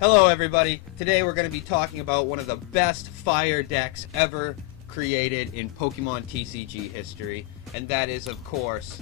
Hello everybody, today we're going to be talking about one of the best fire decks ever created in Pokemon TCG history, and that is of course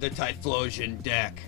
the Typhlosion deck.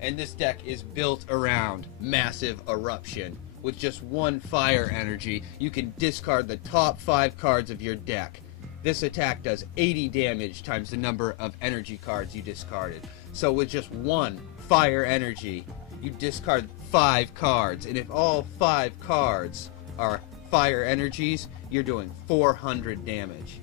And this deck is built around massive Eruption. With just one fire energy, you can discard the top 5 cards of your deck. This attack does 80 damage times the number of energy cards you discarded. So with just one fire energy, you discard 5 cards, and if all 5 cards are fire energies, you're doing 400 damage.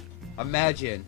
Imagine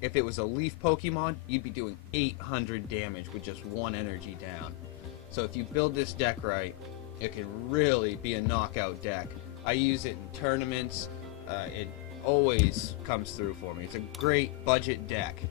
if it was a leaf Pokemon, you'd be doing 800 damage with just one energy down. So if you build this deck right, it can really be a knockout deck. I use it in tournaments. It always comes through for me. It's a great budget deck.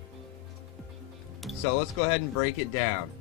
So let's go ahead and break it down.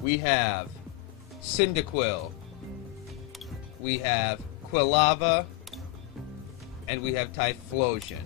We have Cyndaquil, we have Quilava, and we have Typhlosion.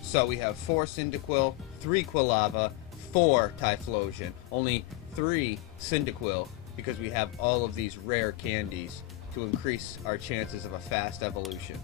So we have 4 Cyndaquil, 3 Quilava, 4 Typhlosion. Only 3 Cyndaquil because we have all of these rare candies to increase our chances of a fast evolution.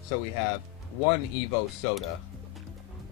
So we have 1 Evo Soda.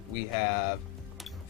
We have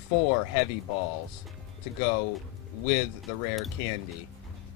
4 Heavy Balls to go with the rare candy.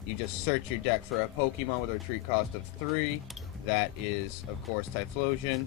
You just search your deck for a Pokemon with a retreat cost of 3. That is, of course, Typhlosion,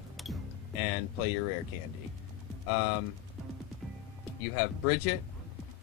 and play your rare candy. You have Bridget,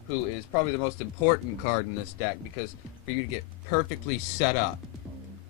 who is probably the most important card in this deck, because for you to get perfectly set up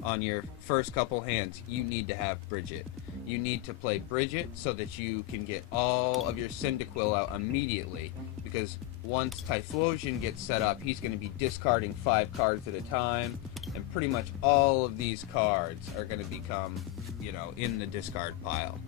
on your first couple hands, you need to have Bridget. You need to play Bridget so that you can get all of your Cyndaquil out immediately, because once Typhlosion gets set up, he's going to be discarding 5 cards at a time, and pretty much all of these cards are going to become, you know, in the discard pile.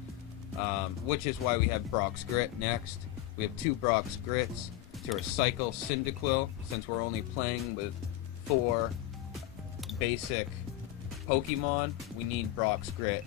Which is why we have Brock's Grit next. We have 2 Brock's Grits to recycle Cyndaquil, since we're only playing with 4 basic Pokemon. We need Brock's Grit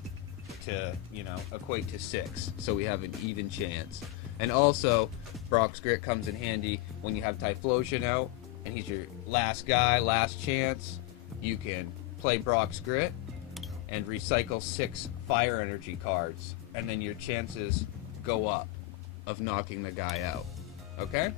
to, you know, equate to 6, so we have an even chance. And also, Brock's Grit comes in handy when you have Typhlosion out, and he's your last guy, last chance. You can play Brock's Grit and recycle 6 fire energy cards, and then your chances go up of knocking the guy out. Okay?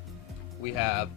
We have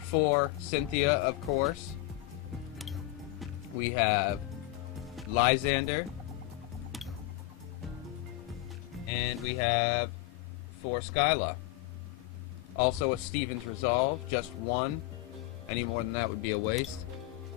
4 Cynthia, of course. We have Lysander. And we have 4 Skyla. Also a Steven's Resolve, just 1. Any more than that would be a waste.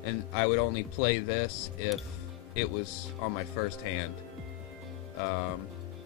And I would only play this if it was on my first hand.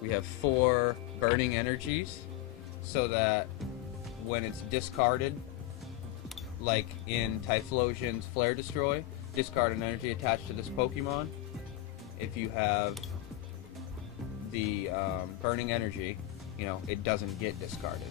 We have 4 Burning Energies, so that when it's discarded, like in Typhlosion's Flare Destroy, discard an energy attached to this Pokemon. If you have the Burning Energy, you know, it doesn't get discarded.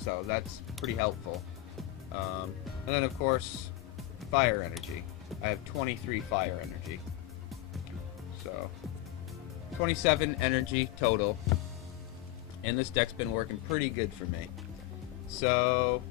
So that's pretty helpful. And then of course, Fire Energy. I have 23 Fire Energy. So 27 energy total. And this deck's been working pretty good for me. So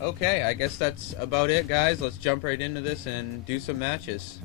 okay, I guess that's about it, guys. Let's jump right into this and do some matches.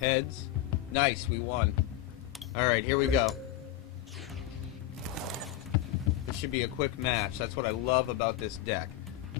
Heads. Nice, we won. Alright, here we go. This should be a quick match. That's what I love about this deck.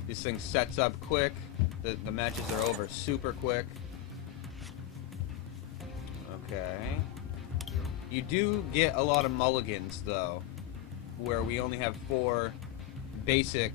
This thing sets up quick. The matches are over super quick. Okay. You do get a lot of mulligans, though, where we only have 4 basic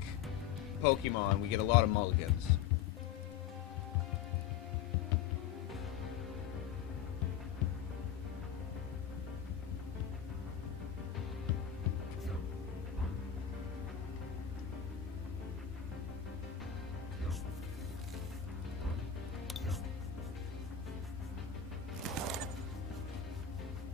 Pokemon. We get a lot of mulligans.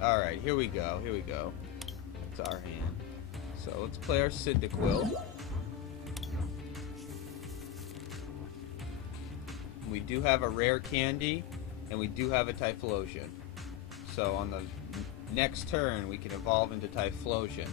Alright, here we go. Here we go. That's our hand. So let's play our Cyndaquil. We do have a rare candy, and we do have a Typhlosion. So on the next turn, we can evolve into Typhlosion.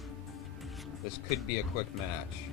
This could be a quick match.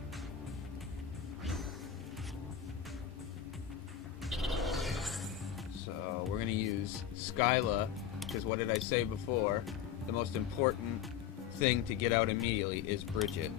So we're going to use Skyla, because what did I say before? The most important thing to get out immediately is Bridget.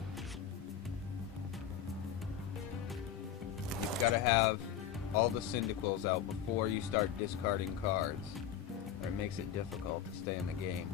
You've got to have all the Cyndaquils out before you start discarding cards, or it makes it difficult to stay in the game.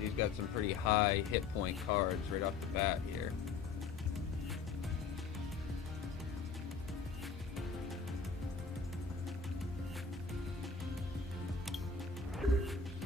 He's got some pretty high hit point cards right off the bat here.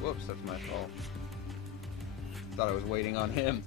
Whoops, that's my fault. Thought I was waiting on him.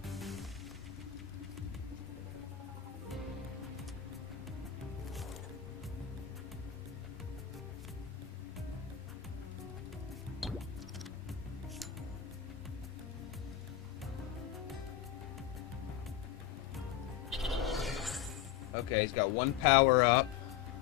Okay, he's got one power up.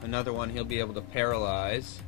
Another one he'll be able to paralyze.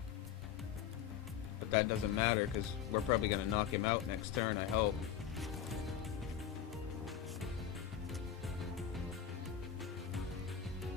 But that doesn't matter because we're probably going to knock him out next turn, I hope.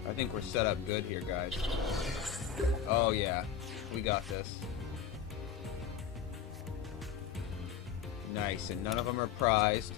I think we're set up good here, guys. Oh yeah, we got this. Nice, and none of them are prized.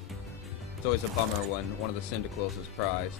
It's always a bummer when one of the Cyndaquils is prized.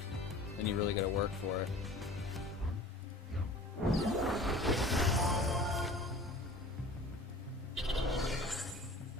Then you really got to work for it.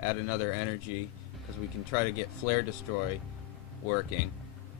Add another energy, because we can try to get Flare Destroy working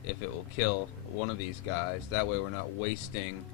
if it will kill one of these guys. That way we're not wasting,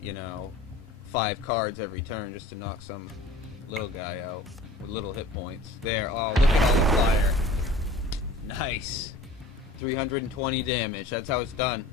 you know, 5 cards every turn just to knock some little guy out with little hit points. There, oh, look at all the fire. Nice. 320 damage, that's how it's done.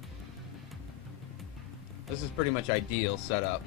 This is pretty much ideal setup.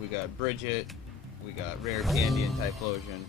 We got Bridget, we got Rare Candy and Typhlosion.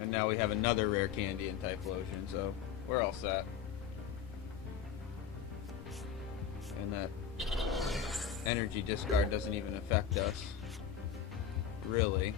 And now we have another Rare Candy and Typhlosion, so we're all set. And that energy discard doesn't even affect us, really.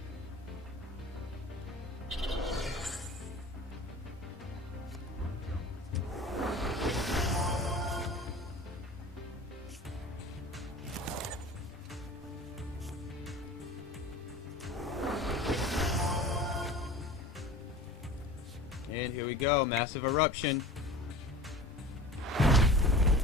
And here we go, massive eruption.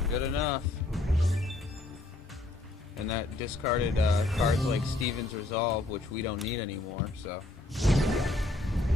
Good enough. And that discarded cards like Steven's Resolve, which we don't need anymore, so.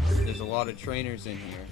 There's a lot of trainers in here.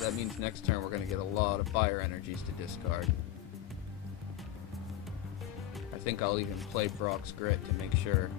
That means next turn we're going to get a lot of fire energies to discard. I think I'll even play Brock's Grit to make sure.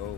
Oh.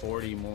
40 more.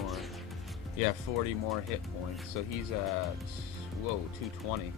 Yeah, 40 more hit points. So he's at, whoa, 220.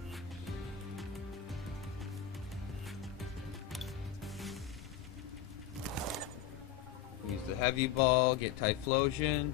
Use the heavy ball, get Typhlosion,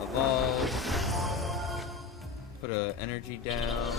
evolve, put a energy down.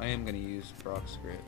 I am gonna use Brock's Grit.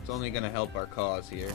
It's only gonna help our cause here.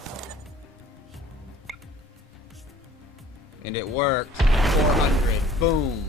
And it worked. 400. Boom.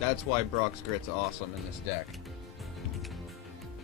That's why Brock's Grit's awesome in this deck.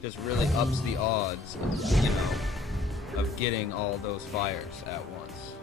Just really ups the odds of, you know, of getting all those fires at once.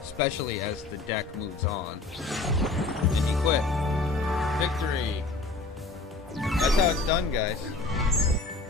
Especially as the deck moves on. And he quit. Victory! That's how it's done, guys.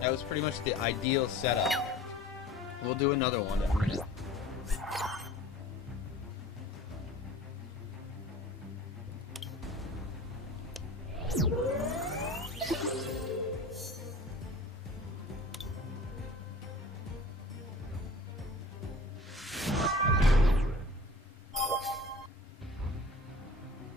That was pretty much the ideal setup. We'll do another one in a minute.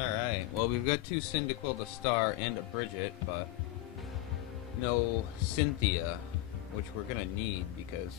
Alright, well we've got 2 Cyndaquil to Star and a Bridget, but no Cynthia, which we're gonna need because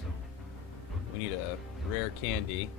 we need a rare candy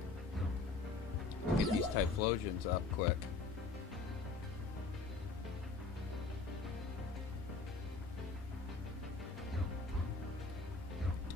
to get these Typhlosions up quick.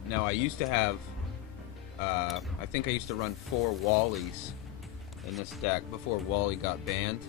Now I used to have, I think I used to run 4 Wallies in this deck before Wally got banned,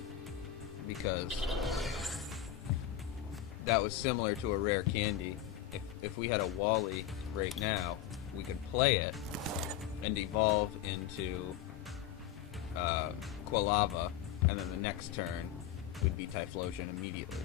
because that was similar to a rare candy. If we had a Wally right now, we could play it and evolve into Quilava, and then the next turn would be Typhlosion immediately.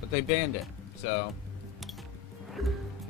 But they banned it, so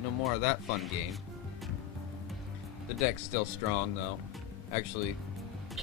no more of that fun game. The deck's still strong though. Actually,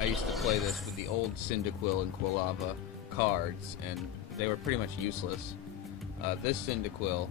I used to play this with the old Cyndaquil and Quilava cards, and they were pretty much useless. This Cyndaquil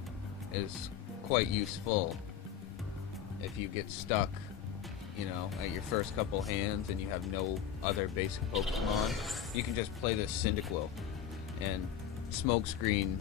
is quite useful if you get stuck, you know, at your first couple hands and you have no other basic Pokemon. You can just play this Cyndaquil, and Smokescreen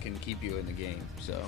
can keep you in the game, so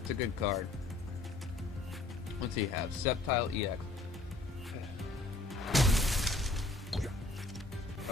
it's a good card. What's he have? Sceptile EX.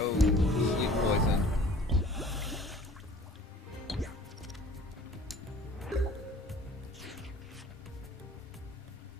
Oh, Sleep Poison.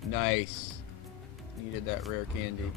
Nice. Needed that rare candy.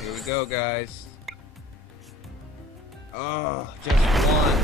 Here we go, guys. Oh, just one.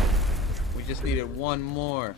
We just needed one more.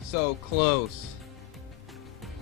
So close.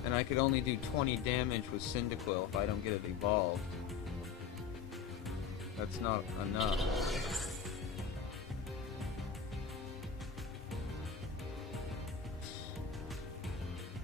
And I could only do 20 damage with Cyndaquil if I don't get it evolved. That's not enough.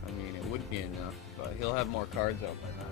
I mean, it would be enough, but he'll have more cards out by then.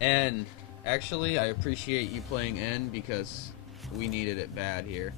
And actually, I appreciate you playing N because we needed it bad here.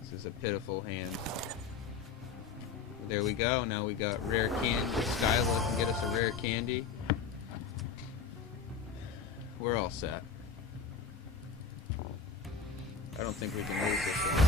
This is a pitiful hand. There we go. Now we got rare candy. Skyla can get us a rare candy. We're all set. I don't think we can lose this one.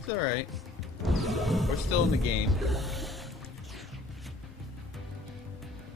It's alright. We're still in the game.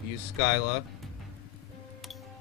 Use Skyla.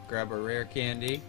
Grab a rare candy.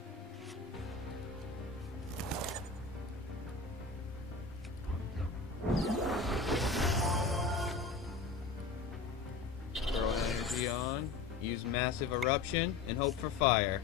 Throw energy on. Use Massive Eruption and hope for fire.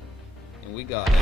And we got it.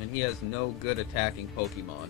And he has no good attacking Pokemon.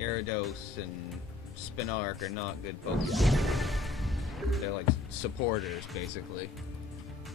Gyarados and Spinark are not good Pokemon. They're like supporters, basically.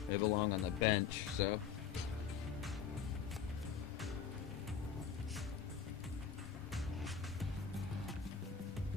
They belong on the bench, so...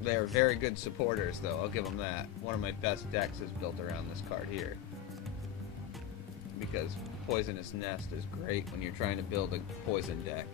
They're very good supporters, though. I'll give them that. One of my best decks is built around this card here. Because Poisonous Nest is great when you're trying to build a poison deck.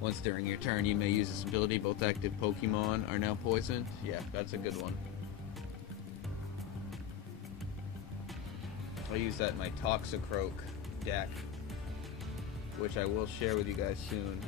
Once during your turn you may use this ability, both active Pokemon are now poisoned. Yeah, that's a good one. I'll use that in my Toxicroak deck, which I will share with you guys soon.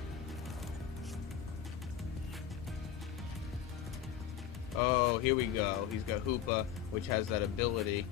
Oh, here we go. He's got Hoopa, which has that ability.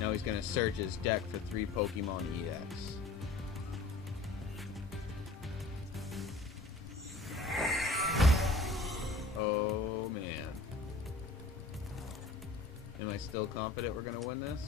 Now he's going to search his deck for 3 Pokemon EX. Oh, man. Am I still confident we're going to win this?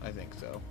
I think so.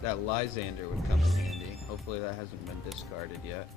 That Lysander would come in handy. Hopefully that hasn't been discarded yet.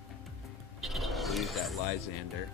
We'll use that Lysander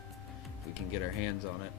if we can get our hands on it.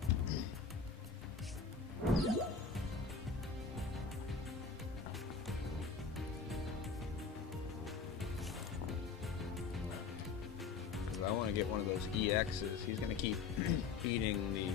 I want to get one of those EXs. He's going to keep feeding the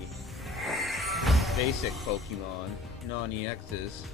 basic Pokemon, non-EXs.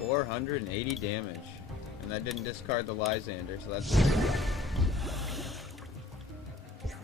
$480 damage, and that didn't discard the Lysander, so that's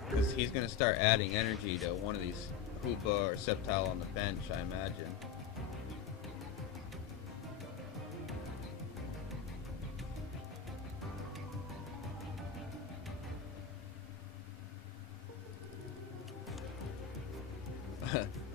because he's gonna start adding energy to one of these Hoopa or Sceptile on the bench, I imagine.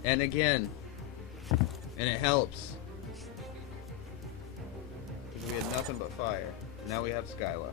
And again, and it helps. We had nothing but fire. Now we have Skyla.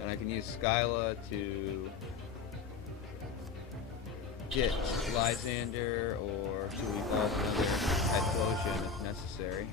And I can use Skyla to get Lysander or to evolve another Typhlosion if necessary.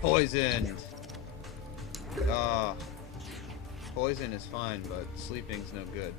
Poisoned! Poison is fine, but sleeping's no good.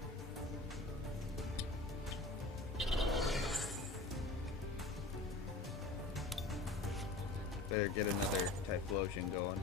Better get another Typhlosion going.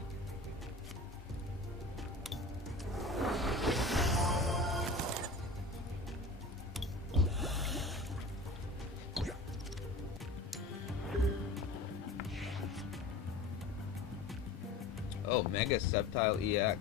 Oh, Mega Sceptile EX.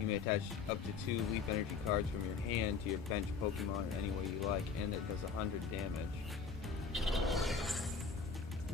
You may attach up to 2 Leaf Energy cards from your hand to your bench Pokemon in any way you like, and it does 100 damage.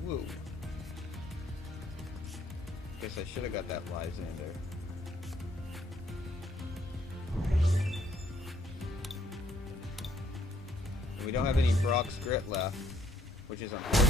Woo. Guess I should have got that Lysander. And we don't have any Brock's Grit left, which is unfortunate.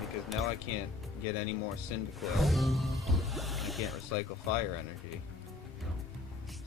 Because now I can't get any more Cyndaquil. I can't recycle fire energy.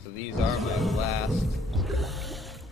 So these are my last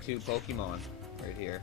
2 Pokemon right here.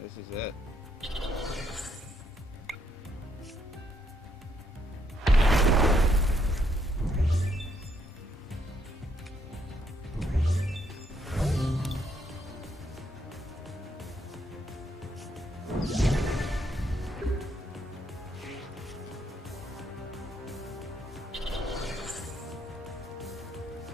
This is it.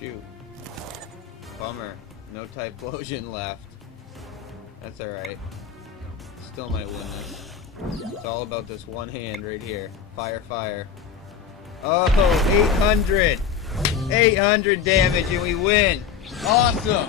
Shoot. Bummer. No Typhlosion left. That's alright. Still might win this. It's all about this one hand right here. Fire, fire. Oh, 800! 800 damage and we win! Awesome!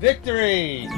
Victory!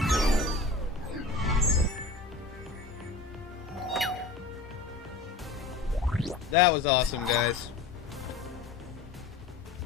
That was awesome, guys.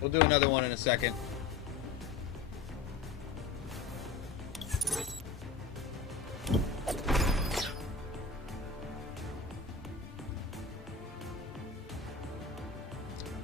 We'll do another one in a second.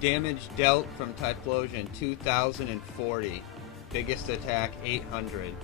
Damage dealt from Typhlosion 2040. Biggest attack 800.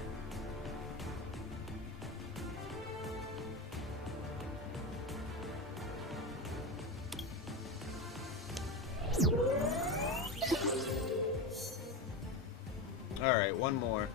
Alright, one more.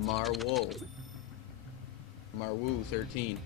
Marwoo 13.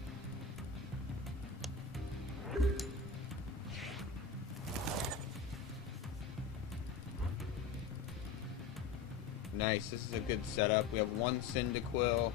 Nice, this is a good setup. We have one Cyndaquil,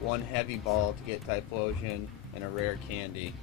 one Heavy Ball to get Typhlosion, and a rare candy.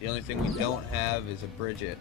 The only thing we don't have is a Bridget.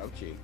Ouchie.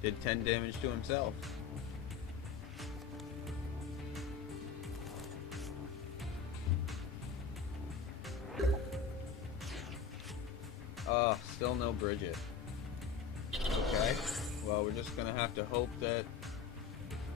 Did 10 damage to himself. Still no Bridget. Okay. Well, we're just gonna have to hope that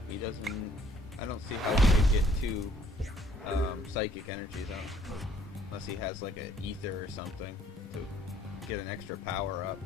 he doesn't... I don't see how he could get two psychic energies out. Unless he has like an ether or something to get an extra power up.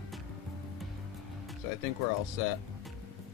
So I think we're all set.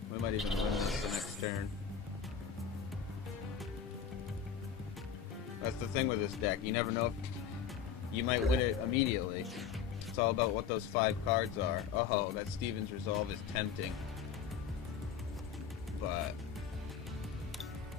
We might even win this the next turn. That's the thing with this deck. You never know if you might win it immediately. It's all about what those 5 cards are. Oh, that Steven's Resolve is tempting. But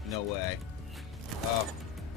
no way. Oh,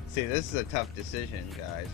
see, this is a tough decision, guys.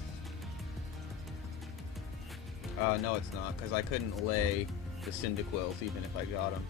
No, it's not, because I couldn't lay the Cyndaquils even if I got them.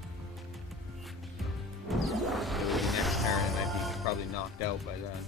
Next turn, I'd be probably knocked out by then.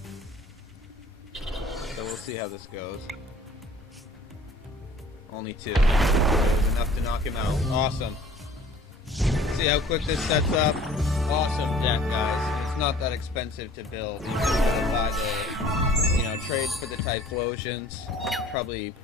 So we'll see how this goes. Only 2. Enough to knock him out. Awesome. See how quick this sets up? Awesome deck, guys. It's not that expensive to build. You can buy the, trade for the Typhlosions. Probably,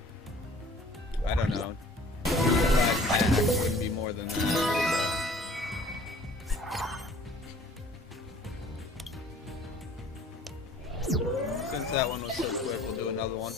I don't know, 5 packs wouldn't be more than that. So. Since that one was so quick, we'll do another one.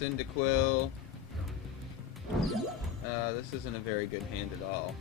Cyndaquil. This isn't a very good hand at all.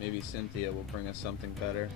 Maybe Cynthia will bring us something better.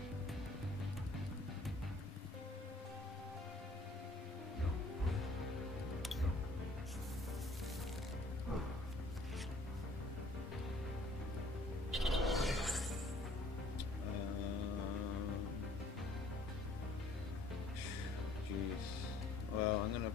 Well, I'm gonna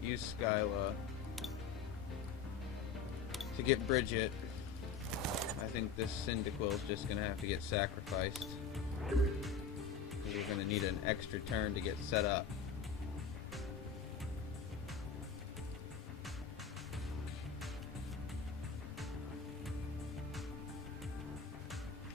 use Skyla to get Bridget. I think this Cyndaquil is just gonna have to get sacrificed. We're gonna need an extra turn to get set up.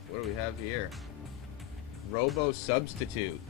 What do we have here? Robo Substitute.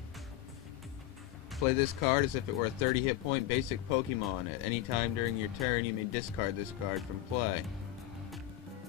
Play this card as if it were a 30 hit point basic Pokemon. At any time during your turn, you may discard this card from play.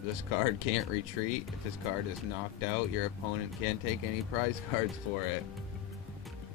This card can't retreat. If this card is knocked out, your opponent can't take any prize cards for it.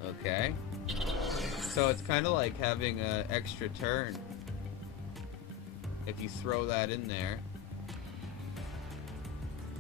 Okay. So it's kind of like having an extra turn. If you throw that in there.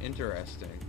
Interesting.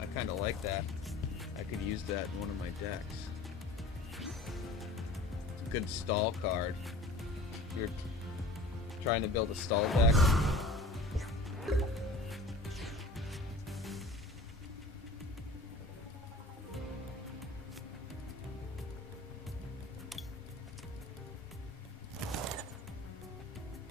I kind of like that. I could use that in one of my decks. It's a good stall card. If you're trying to build a stall deck.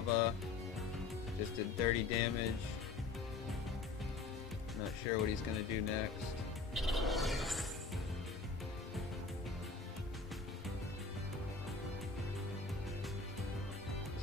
lava. Just did 30 damage. Not sure what he's gonna do next. Looks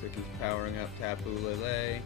like he's powering up Tapu Lele.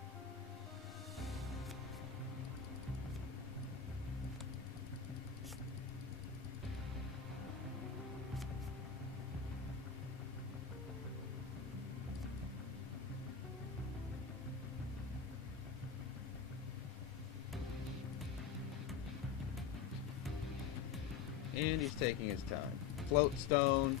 And he's taking his time. Float Stone.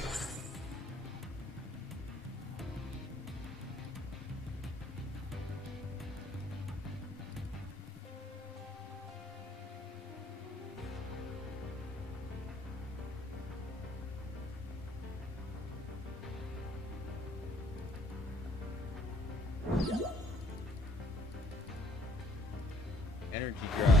Energy drive.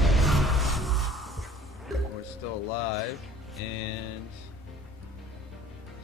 We're still alive, and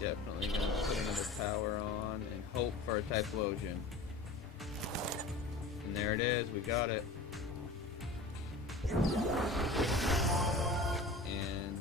definitely gonna put another power on and hope for a Typhlosion. And there it is, we got it. And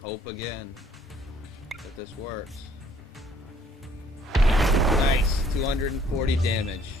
hope again that this works. Nice, 240 damage.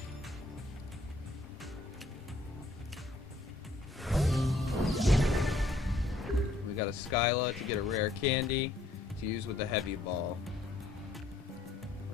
We got a Skyla to get a rare candy to use with the heavy ball.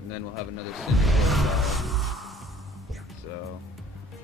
And then we'll have another Cinderella ball. So,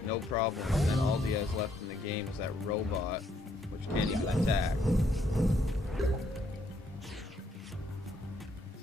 no problem. And then all he has left in the game is that robot, which can't even attack.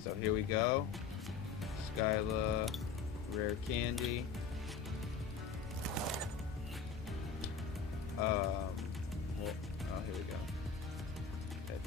So here we go. Skyla, rare candy. Here we go.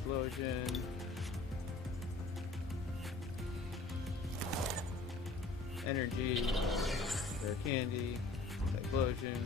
Typhlosion. Energy. Rare candy. Typhlosion.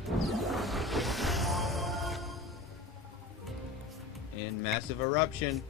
And massive eruption.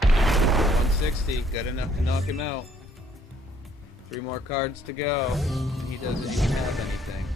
160. Good enough to knock him out. 3 more cards to go. And he doesn't even have anything.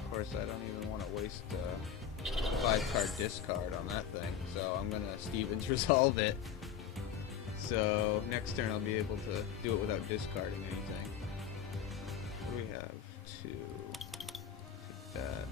Of course, I don't even want to waste a 5-card discard on that thing, so I'm gonna Stevens resolve it. So next turn I'll be able to do it without discarding anything. What do we have? 2. Take that.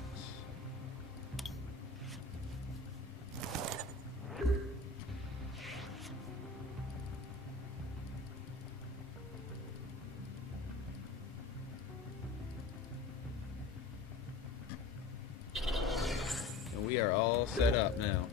We are all set up now.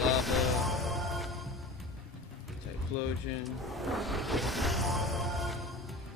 Lava, Typhlosion,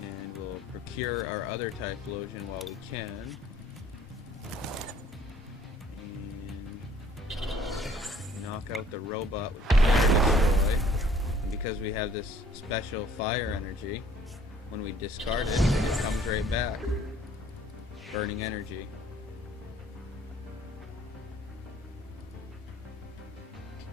and we'll procure our other Typhlosion while we can. And knock out the robot with Fire Destroy. And because we have this special fire energy, when we discard it, it comes right back. Burning energy.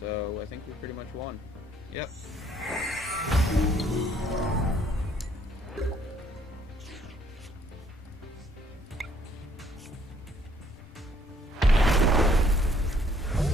So I think we pretty much won. Yep.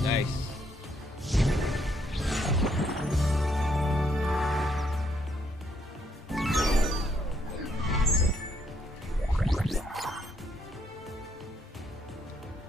Nice.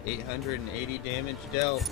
$880 damage dealt.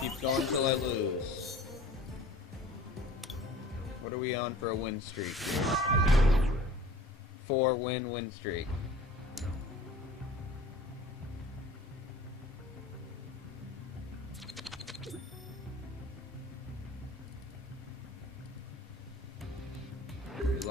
Keep going till I lose. What are we on for a win streak? 4-win streak.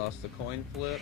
lost the coin flip.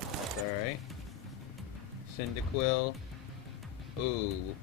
That's alright. Cyndaquil. Ooh.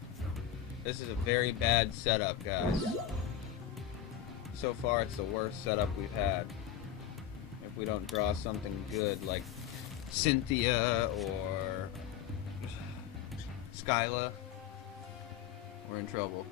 This is a very bad setup, guys. So far, it's the worst setup we've had. If we don't draw something good like Cynthia or Skyla, we're in trouble.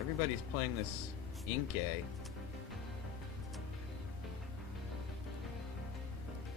Everybody's playing this Inkay.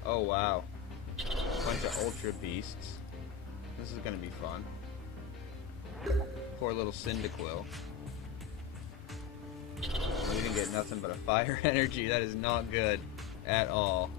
Oh wow. Bunch of Ultra Beasts. This is gonna be fun. Poor little Cyndaquil. We didn't get nothing but a fire energy. That is not good at all.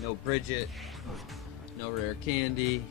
No Bridget. No rare candy.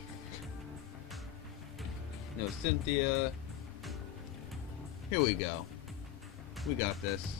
No Cynthia. Here we go. We got this.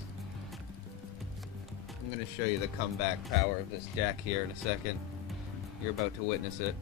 I'm going to show you the comeback power of this deck here in a second. You're about to witness it.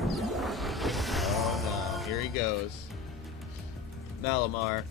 Oh no, here he goes. Malamar.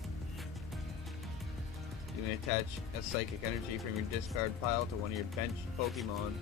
You may attach a psychic energy from your discard pile to one of your bench Pokemon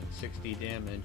at 60 damage.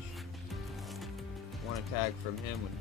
One attack from him would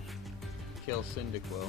kill Cyndaquil.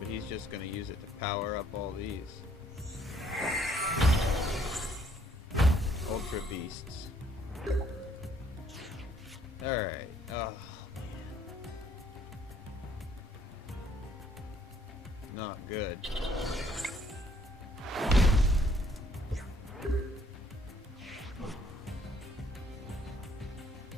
But he's just going to use it to power up all these. Ultra Beasts. Alright. Oh, man. Not good.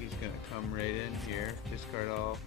He's gonna come right in here. Discard all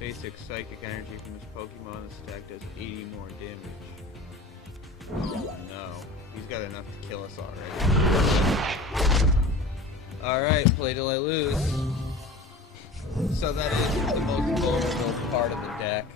basic psychic energy from his Pokemon. This attack does 80 more damage. Oh no. He's got enough to kill us already. Alright, play till I lose. So that is the most vulnerable part of the deck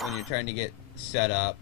when you're trying to get set up.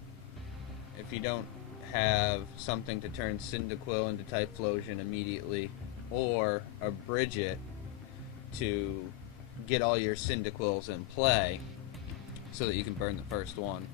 If you don't have something to turn Cyndaquil into Typhlosion immediately, or a Bridget to get all your Cyndaquils in play so that you can burn the first one,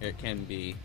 it can be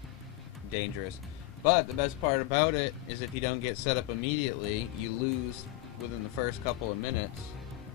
dangerous. But the best part about it is if you don't get set up immediately, you lose within the first couple of minutes,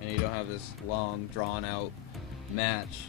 and you don't have this long, drawn-out match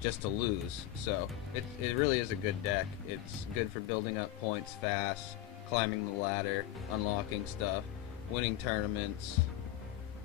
just to lose. So it really is a good deck. It's good for building up points fast, climbing the ladder, unlocking stuff, winning tournaments.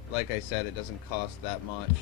Like I said, it doesn't cost that much.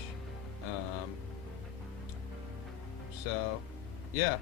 So, yeah.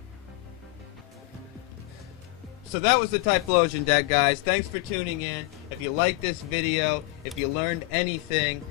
So that was the Typhlosion deck, guys. Thanks for tuning in. If you liked this video, if you learned anything,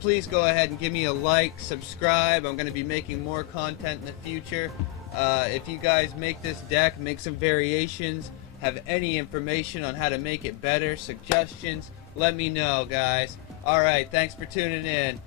please go ahead and give me a like, subscribe. I'm going to be making more content in the future. If you guys make this deck, make some variations, have any information on how to make it better, suggestions, let me know, guys. Alright, thanks for tuning in.